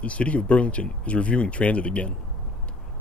The City of Burlington is reviewing transit again.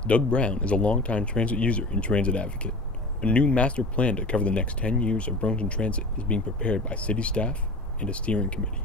Doug Brown is a longtime transit user and transit advocate. A new master plan to cover the next 10 years of Burlington Transit is being prepared by city staff and a steering committee.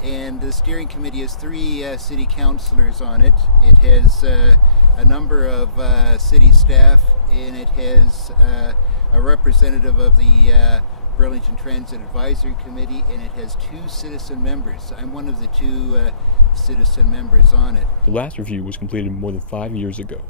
And the steering committee has 3 city councilors on it. It has a number of city staff, and it has a representative of the Burlington Transit Advisory Committee, and it has 2 citizen members. I'm one of the 2 citizen members on it. The last review was completed more than 5 years ago.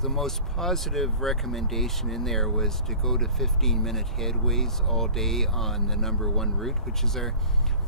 The most positive recommendation in there was to go to 15-minute headways all day on the number 1 route, which is our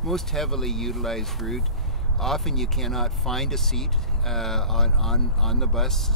most heavily utilized route. Often you cannot find a seat on the bus,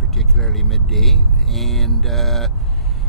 particularly midday, and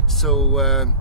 so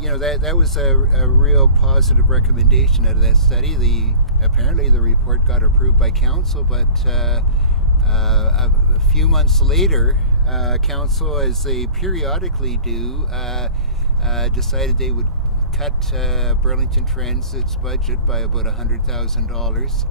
that was a real positive recommendation out of that study. Apparently the report got approved by council, but a few months later, council, as they periodically do, decided they would cut Burlington Transit's budget by about $100,000.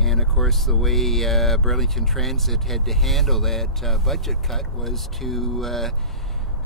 And of course, the way Burlington Transit had to handle that budget cut was to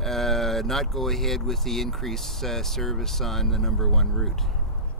not go ahead with the increased service on the number 1 route.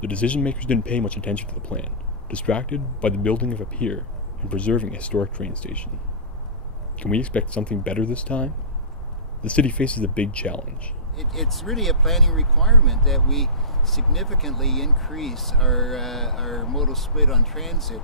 The decision makers didn't pay much attention to the plan, distracted by the building of a pier and preserving a historic train station. Can we expect something better this time? The city faces a big challenge. It's really a planning requirement that we significantly increase our modal split on transit.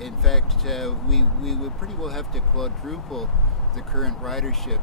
In fact, we would pretty well have to quadruple the current ridership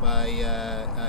by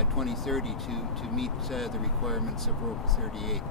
2030 to meet the requirements of Road 38.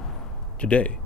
Today,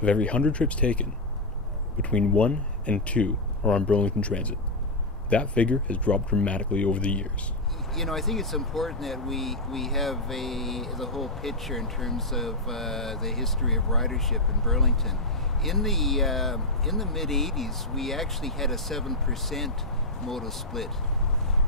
of every 100 trips taken, between 1 and 2 are on Burlington Transit. That figure has dropped dramatically over the years. I think it's important that we have the whole picture in terms of the history of ridership in Burlington. In the mid-'80s, we actually had a 7% modal split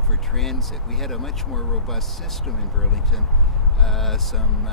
for transit. We had a much more robust system in Burlington some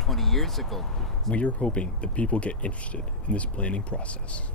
20 years ago. We are hoping that people get interested in this planning process.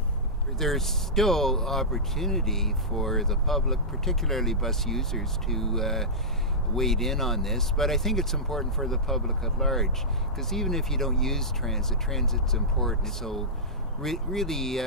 There's still opportunity for the public, particularly bus users, to wade in on this, but I think it's important for the public at large, because even if you don't use transit, transit's important. So really,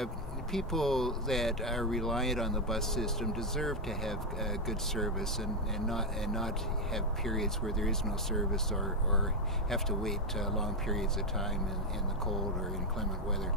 people that are reliant on the bus system deserve to have good service and not have periods where there is no service or have to wait long periods of time in the cold or inclement weather.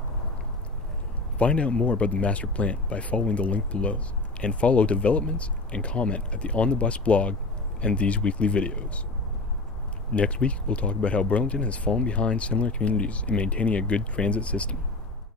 Find out more about the master plan by following the link below, and follow developments and comment at the On the Bus blog and these weekly videos. Next week, we'll talk about how Burlington has fallen behind similar communities in maintaining a good transit system.